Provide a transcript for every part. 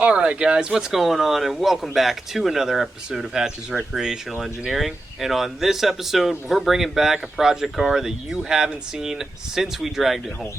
Alright guys, what's going on, and welcome back to another episode of Hatch's Recreational Engineering. And on this episode, we're bringing back a project car that you haven't seen since we dragged it home.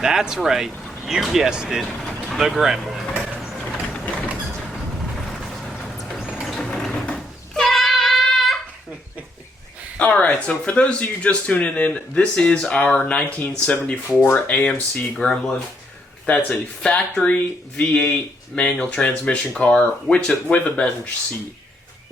That's right, you guessed it, the Gremlin. Alright, so for those of you just tuning in, this is our 1974 AMC Gremlin. That's a factory V8 manual transmission car with a bench seat.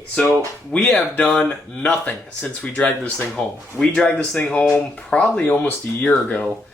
So we have done nothing since we dragged this thing home. We dragged this thing home probably almost a year ago,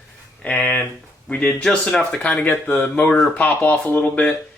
and we did just enough to kind of get the motor to pop off a little bit.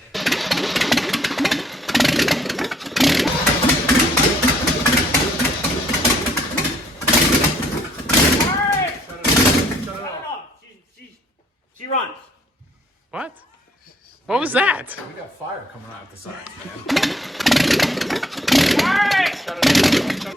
She runs. What? What was that? We got fire coming out the side.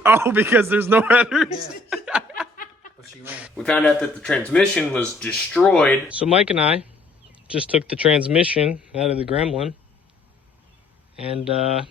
Oh, because there's no headers? Yeah. We found out that the transmission was destroyed. So Mike and I just took the transmission out of the Gremlin. And, what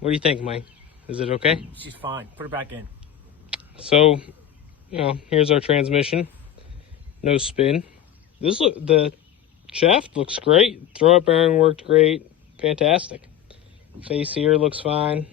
do you think, Mike? Is it okay? She's fine. Put her back in. So, here's our transmission. No spin. The shaft looks great. Throw-up bearing worked great. Fantastic. Face here looks fine.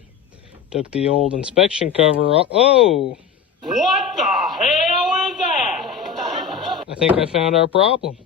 Took the old inspection cover off. Oh! What the hell is that? I think I found our problem.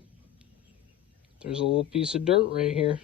There's a little piece of dirt right here.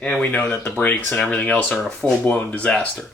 And we know that the brakes and everything else are a full-blown disaster.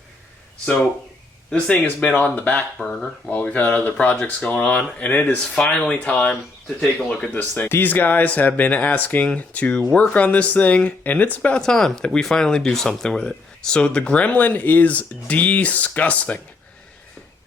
So this thing has been on the back burner while we've had other projects going on, and it is finally time to take a look at this thing. These guys have been asking to work on this thing, and it's about time that we finally do something with it. So the Gremlin is disgusting.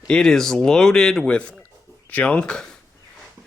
It is loaded with junk.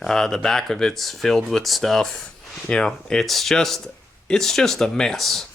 The back of it's filled with stuff. It's just a mess.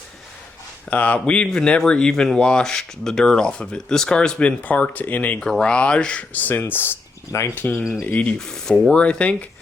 We've never even washed the dirt off of it. This car's been parked in a garage since 1984, I think.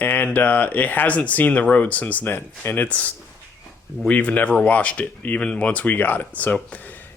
And it hasn't seen the road since then. And we've never washed it, even once we got it. So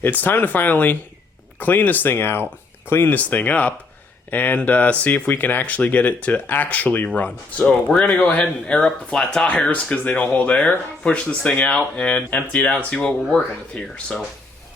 it's time to finally clean this thing out, clean this thing up, and see if we can actually get it to actually run. So we're gonna go ahead and air up the flat tires because they don't hold air, push this thing out and empty it out and see what we're working with here. So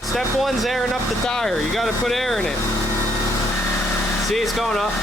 step one's airing up the tire. You gotta put air in it. See, it's going up.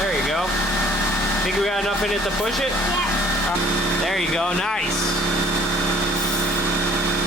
There you go. Think we got enough in it to push it? Yeah. There you go, nice.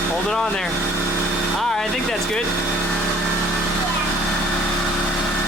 Hold it on there. Alright, I think that's good.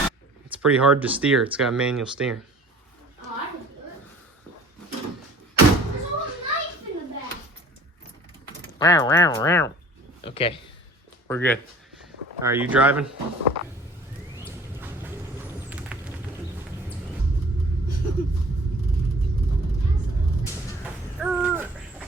Yeah. It's pretty hard to steer. It's got manual steering. Oh, I can do it. There's a little knife in the back. Wow, wow, wow. Okay, we're good. Are you driving?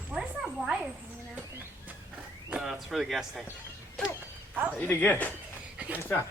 What is that wire hanging out there? It's for the gas tank. Oh. You did good. Good job.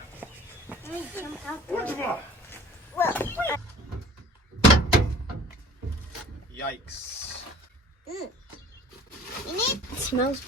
Yikes. It smells.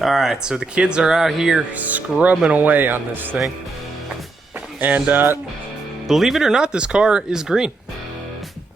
Alright, so the kids are out here scrubbing away on this thing. And believe it or not, this car is green.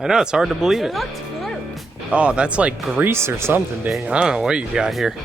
I know, it's hard to believe it. It looks blue. Oh, that's like grease or something, Daniel. I don't know what you got here.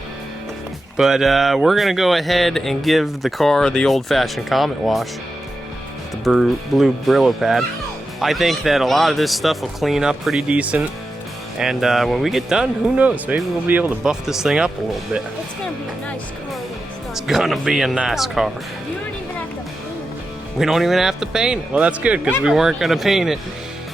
But we're going to go ahead and give the car the old-fashioned Comet wash. The blue Brillo pad. I think that a lot of this stuff will clean up pretty decent. And when we get done, who knows? Maybe we'll be able to buff this thing up a little bit. It's gonna be a nice car when it's done. It's gonna be a nice car. You don't even have to paint it. We don't even have to paint it. Well, that's good because we weren't gonna paint it.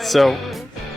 So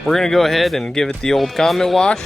we're gonna go ahead and give it the old Comet wash.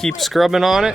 Keep scrubbing on it.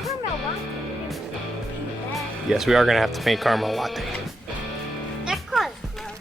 Yes, we are gonna have to paint Caramel Latte. That car's gross.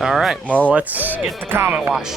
All right, well, let's get the Comet wash.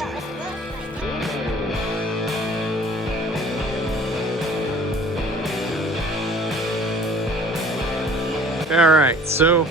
Alright, so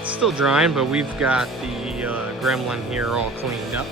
it's still drying, but we've got the Gremlin here all cleaned up.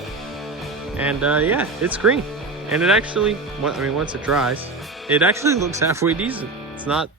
And yeah, it's green. And it actually, I mean, once it dries, it actually looks halfway decent. It's not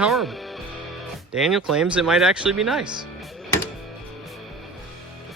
horrible. Daniel claims it might actually be nice.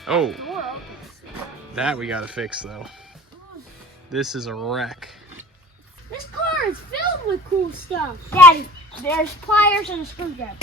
Oh, that we gotta fix though. This is a wreck. This car is filled with cool stuff. Daddy, there's pliers and a screwdriver.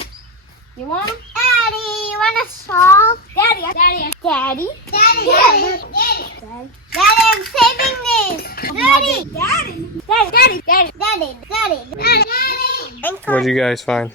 You want them? Daddy, you want a saw? Daddy, Daddy, Daddy, Daddy, Daddy, Daddy, Daddy, I'm saving this. Daddy, Daddy, Daddy, Daddy, Daddy, Daddy, Daddy, Daddy. What'd you guys find?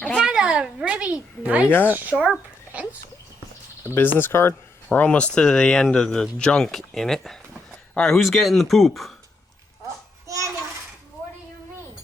I found a really What you got? nice, sharp pencil. A business card? We're almost to the end of the junk in it. All right, who's getting the poop? Daddy, what do you mean?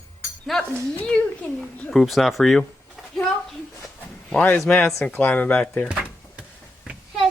No, you can do it. Poop's not for you? No. Why is Madison climbing back there?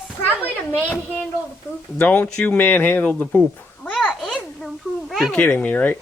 Probably to manhandle the poop. Don't you manhandle the poop. Where is the poop? You're kidding me, right?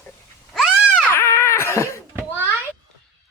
Ah! Are you blind?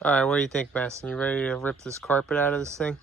All right, what do you think, Madison? You ready to rip this carpet out of this thing?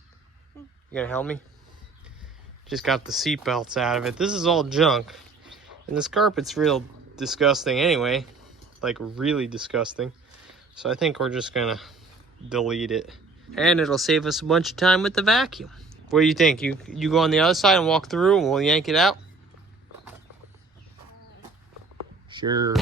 You gonna help me? Just got the seat belts out of it. This is all junk. And this carpet's real disgusting anyway. Like, really disgusting. So I think we're just gonna delete it. And it'll save us a bunch of time with the vacuum. What do you think? You go on the other side and walk through and we'll yank it out? Sure.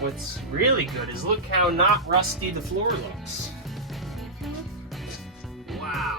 What's really good is look how not rusty the floor looks. Wow.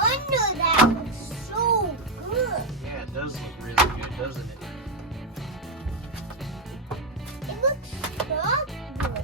Under that looks so good. Yeah, it does look really good, doesn't it? It looks so good.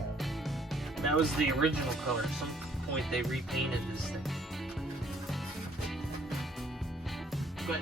That was the original color. At some point they repainted this thing. But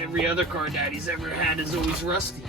every other car Daddy's ever had is always rusty.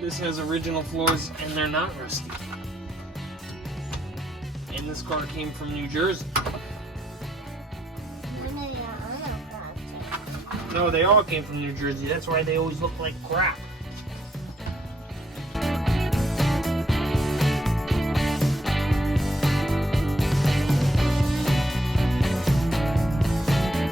This has original floors and they're not rusty. And this car came from New Jersey. No, they all came from New Jersey. That's why they always look like crap.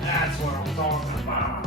That's what I'm talking about.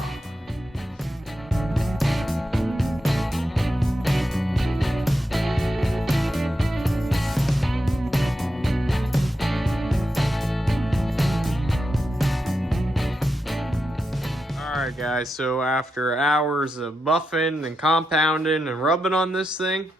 Alright guys, so after hours of buffing and compounding and rubbing on this thing,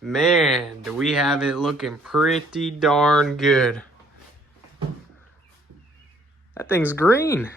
man, do we have it looking pretty darn good. That thing's green.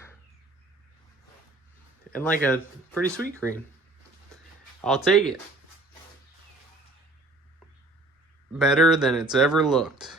And like a pretty sweet green. I'll take it. Better than it's ever looked.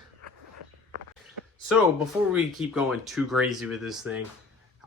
So before we keep going too crazy with this thing,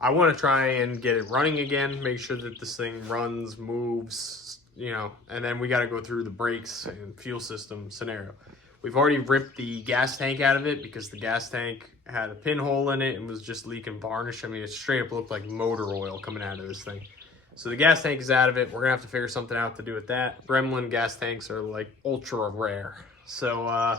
I want to try and get it running again, make sure that this thing runs, moves, you know, and then we got to go through the brakes and fuel system scenario. We've already ripped the gas tank out of it because the gas tank had a pinhole in it and was just leaking varnish. I mean, it straight up looked like motor oil coming out of this thing. So the gas tank is out of it. We're gonna have to figure something out to do with that. Gremlin gas tanks are like ultra rare. So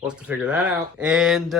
we'll have to figure that out. And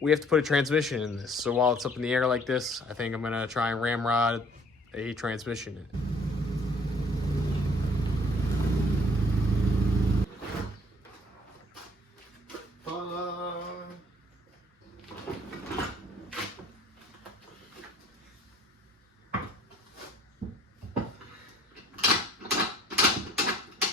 we have to put a transmission in this. So while it's up in the air like this, I think I'm gonna try and ramrod a transmission in it.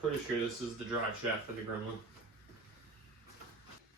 Pretty sure this is the drive shaft for the Gremlin.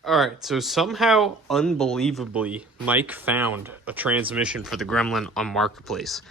Alright, so somehow, unbelievably, Mike found a transmission for the Gremlin on Marketplace.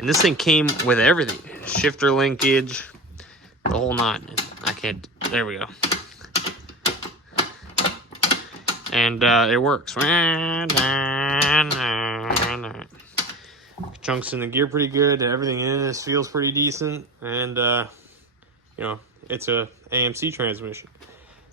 And this thing came with everything. Shifter linkage, the whole nine. I can't, there we go. And it works. Chunks in the gear pretty good. Everything in this feels pretty decent. And, you know, it's a AMC transmission.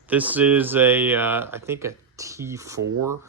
This is a, I think a T4.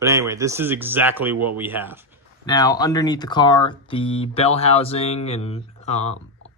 But anyway, this is exactly what we have. Now, underneath the car, the bell housing and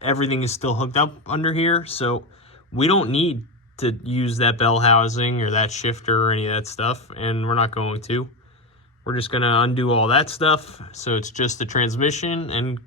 everything is still hooked up under here. So we don't need to use that bell housing or that shifter or any of that stuff. And we're not going to. We're just going to undo all that stuff. So it's just the transmission. And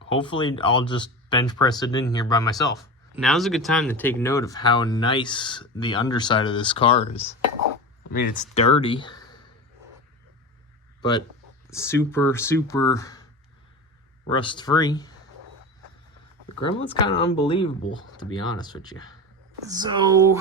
hopefully I'll just bench press it in here by myself. Now's a good time to take note of how nice the underside of this car is. I mean, it's dirty, but super, super rust-free. The Gremlin's kind of unbelievable, to be honest with you. So,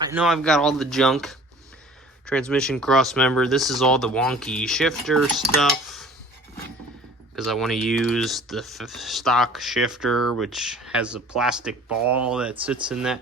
I know I've got all the junk. Transmission cross member. This is all the wonky shifter stuff. Because I want to use the stock shifter, which has a plastic ball that sits in that.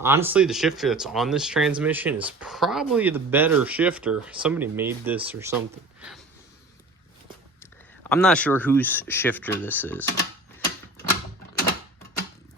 Honestly, the shifter that's on this transmission is probably the better shifter. Somebody made this or something. I'm not sure whose shifter this is.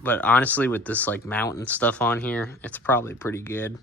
But honestly, with this like mount and stuff on here, it's probably pretty good.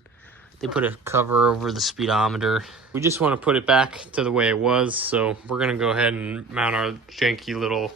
They put a cover over the speedometer. We just want to put it back to the way it was, so we're going to go ahead and mount our janky little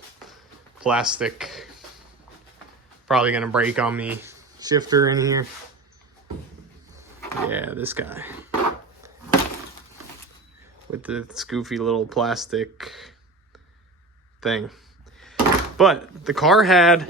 plastic, probably going to break on me, shifter in here. Yeah, this guy. With the scoofy little plastic thing. But the car had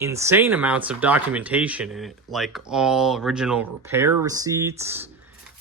insane amounts of documentation in it, like all original repair receipts,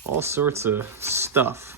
all sorts of stuff.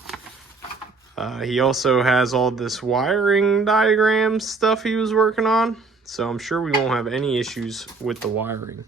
He also has all this wiring diagram stuff he was working on, so I'm sure we won't have any issues with the wiring.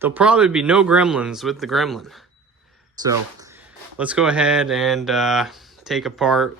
There'll probably be no gremlins with the Gremlin. So let's go ahead and take apart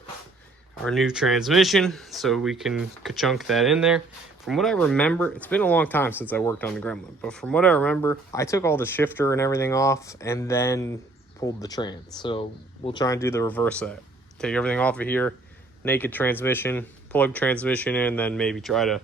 our new transmission so we can ka-chunk that in there. From what I remember, it's been a long time since I worked on the Gremlin, but from what I remember, I took all the shifter and everything off and then pulled the trans. So we'll try and do the reverse of that. Take everything off of here, naked transmission, plug transmission in, and then maybe try to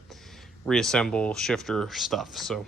reassemble shifter stuff. So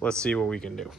let's see what we can do.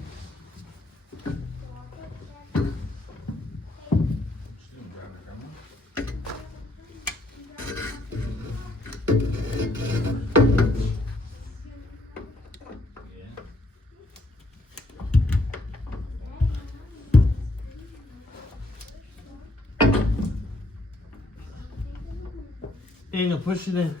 Daniel, push it in.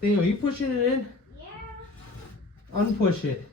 Daniel, are you pushing it in? Yeah. Unpush it.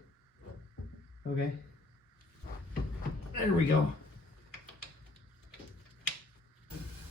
Okay. There we go.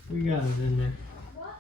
We got it in there. What?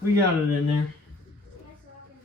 We got it in there. Yeah, so I can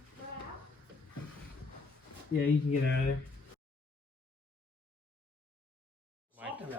put out. Yeah, you can get out of there.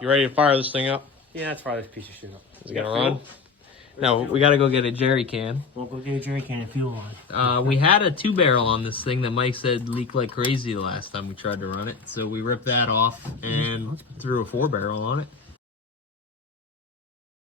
You ready to fire this thing up? Yeah, let's fire this piece of shit up. Is it gonna run? No, we gotta go get a jerry can. We'll go get a jerry can and fuel on it. We had a 2-barrel on this thing that Mike said leaked like crazy the last time we tried to run it. So we ripped that off and threw a 4-barrel on it.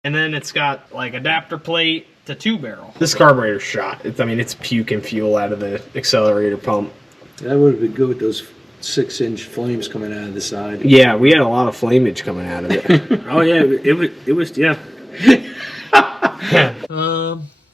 And then it's got like adapter plate to 2-barrel. This carburetor's shot. It's puking fuel out of the accelerator pump. That would have been good with those 6-inch flames coming out of the side. Yeah, we had a lot of flameage coming out of it. Oh yeah, it was yeah.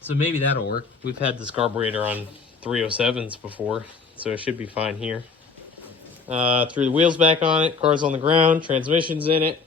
So maybe that'll work. We've had this carburetor on 307s before, so it should be fine here. Threw the wheels back on it, car's on the ground, transmission's in it,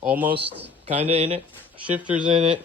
almost, kinda in it, shifter's in it.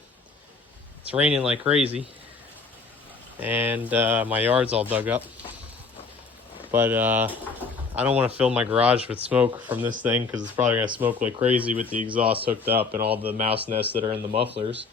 It's raining like crazy, and my yard's all dug up. But I don't want to fill my garage with smoke from this thing because it's probably going to smoke like crazy with the exhaust hooked up and all the mouse nests that are in the mufflers.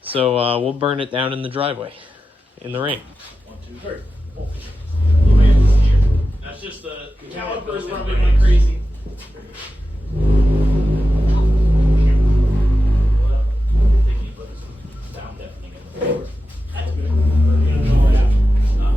So we'll burn it down in the driveway in the rain. 1, 2, 3. That's just the calipers probably went crazy.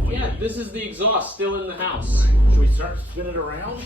Yeah, this is the exhaust still in the house. Should we start spinning it around?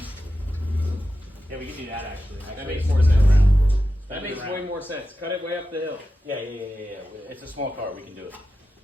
Yeah, we can do that actually. That makes more sense. Around. That makes way more sense. Cut it way up the hill. Yeah. It's a small car. We can do it.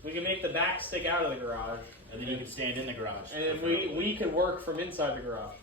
We can make the back stick out of the garage, And then you can stand in the garage. and then we can work from inside the garage.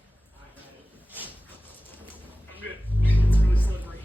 I'm good. It's really slippery.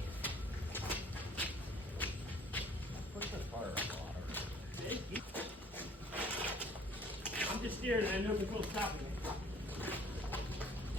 I'm just scared and I know control stopping me.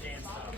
Damn, stop.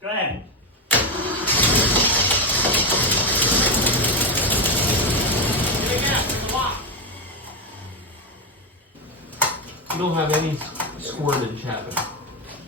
Go ahead. You don't have any squirtage happening,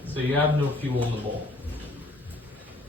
so you have no fuel in the bowl.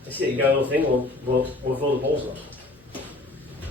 I see that you got a little thing. We'll fill the bowls up.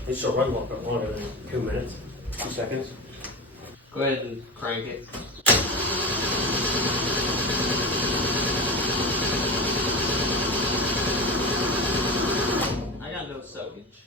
It should run longer than 2 minutes, 2 seconds. Go ahead and crank it. I got no soakage.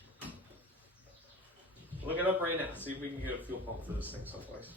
Look it up right now. See if we can get a fuel pump for this thing someplace.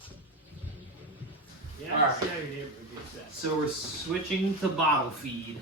Yeah, Alright. see how you're able to get that. So we're switching to bottle feed.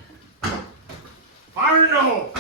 Fire in the hole!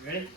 You ready?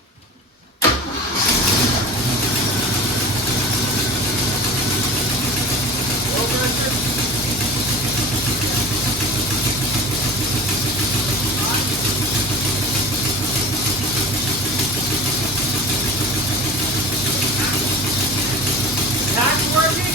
Tax working?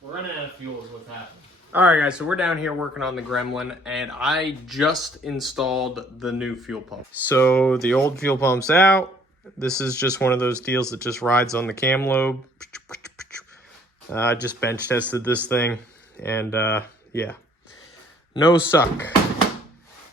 We're running out of fuel is what's happening. Alright guys, so we're down here working on the Gremlin, and I just installed the new fuel pump. So the old fuel pump's out. This is just one of those deals that just rides on the cam lobe. I just bench tested this thing, and yeah. No suck.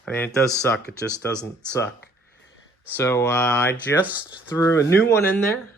I mean, it does suck, it just doesn't suck. So I just threw a new one in there.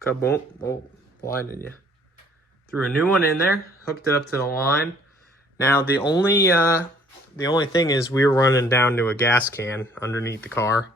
Kaboom. Oh, blinded you. Threw a new one in there, hooked it up to the line. Now the only thing is we were running down to a gas can underneath the car.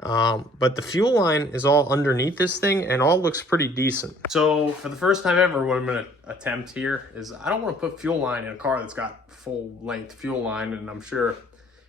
But the fuel line is all underneath this thing and all looks pretty decent. So for the first time ever, what I'm gonna attempt here is I don't wanna put fuel line in a car that's got full length fuel line, and I'm sure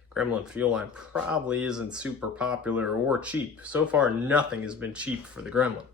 Gremlin fuel line probably isn't super popular or cheap. So far, nothing has been cheap for the Gremlin.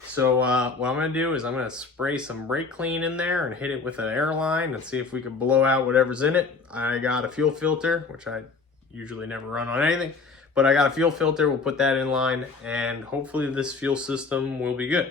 So what I'm gonna do is I'm gonna spray some brake clean in there and hit it with an air line and see if we can blow out whatever's in it. I got a fuel filter, which I usually never run on anything, but I got a fuel filter. We'll put that in line, and hopefully this fuel system will be good.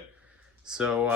So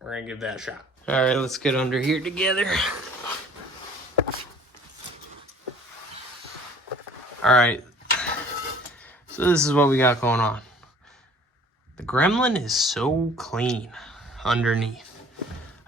we're gonna give that a shot. All right, let's get under here together. All right, so this is what we got going on. The Gremlin is so clean underneath.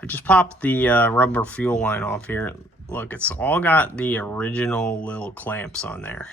I just popped the rubber fuel line off here. Look, it's all got the original little clamps on there.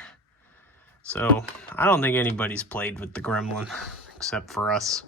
So I don't think anybody's played with the Gremlin except for us.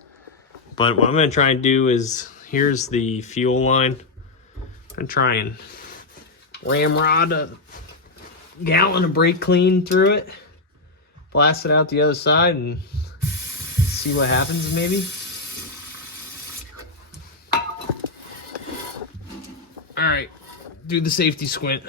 But what I'm gonna try and do is, here's the fuel line. I'm gonna try and ramrod a gallon of brake clean through it, blast it out the other side, and see what happens maybe. All right, do the safety squint.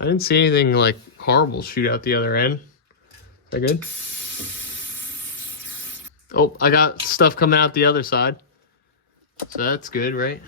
I didn't see anything like horrible shoot out the other end. Is that good? Oh, I got stuff coming out the other side. So that's good, right?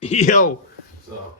Yo. So.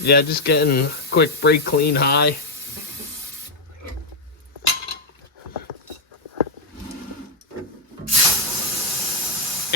Yeah, just getting a quick brake clean high.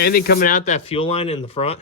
Anything coming out that fuel line in the front?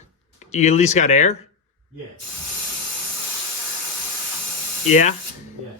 You at least got air? Yeah. Yeah? Yeah.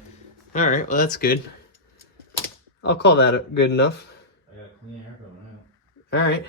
Alright, well that's good. I'll call that good enough. I got clean air coming out. Alright.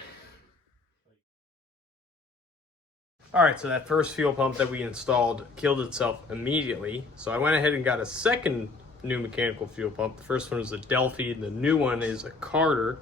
Alright, so that first fuel pump that we installed killed itself immediately. So I went ahead and got a second new mechanical fuel pump. The first one was a Delphi, and the new one is a Carter.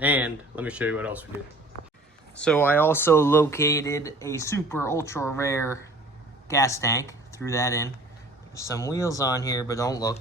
And let me show you what else we did. So I also located a super ultra rare gas tank. Threw that in. There's some wheels on here, but don't look.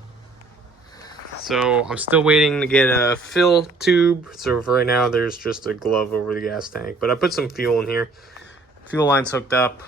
So I'm still waiting to get a fill tube. So for right now, there's just a glove over the gas tank. But I put some fuel in here. Fuel line's hooked up.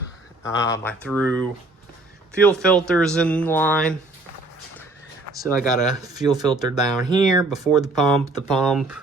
I threw fuel filters in line. So I got a fuel filter down here before the pump,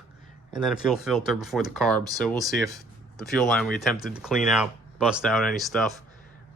and then a fuel filter before the carbs. So we'll see if the fuel line we attempted to clean out, bust out any stuff.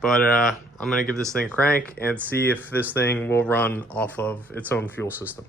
But I'm gonna give this thing a crank and see if this thing will run off of its own fuel system.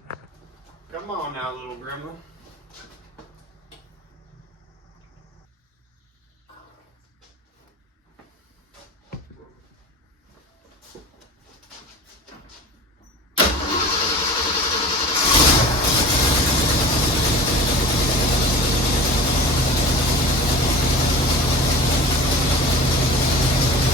Come on now, little gremlin.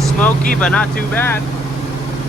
Smoky, but not too bad.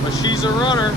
But she's a runner.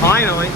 Finally.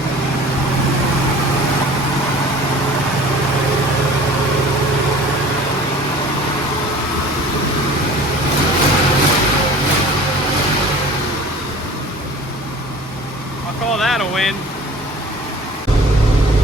I'll call that a win.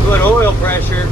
Good oil pressure.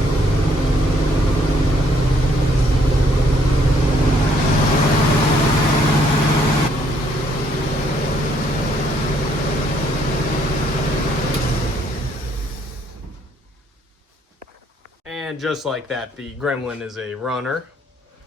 And just like that, the Gremlin is a runner,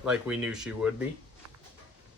like we knew she would be.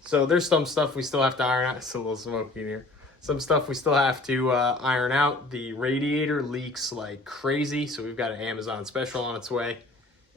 So there's some stuff we still have to iron out. It's a little smoky in here. Some stuff we still have to iron out. The radiator leaks like crazy, so we've got an Amazon special on its way.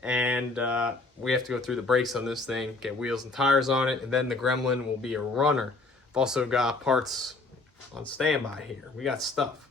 And we have to go through the brakes on this thing, get wheels and tires on it, and then the Gremlin will be a runner. I've also got parts on standby here. We got stuff.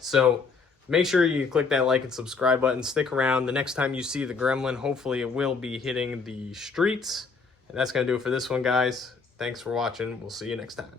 So make sure you click that like and subscribe button. Stick around. The next time you see the Gremlin, hopefully it will be hitting the streets. And that's going to do it for this one, guys. Thanks for watching. We'll see you next time.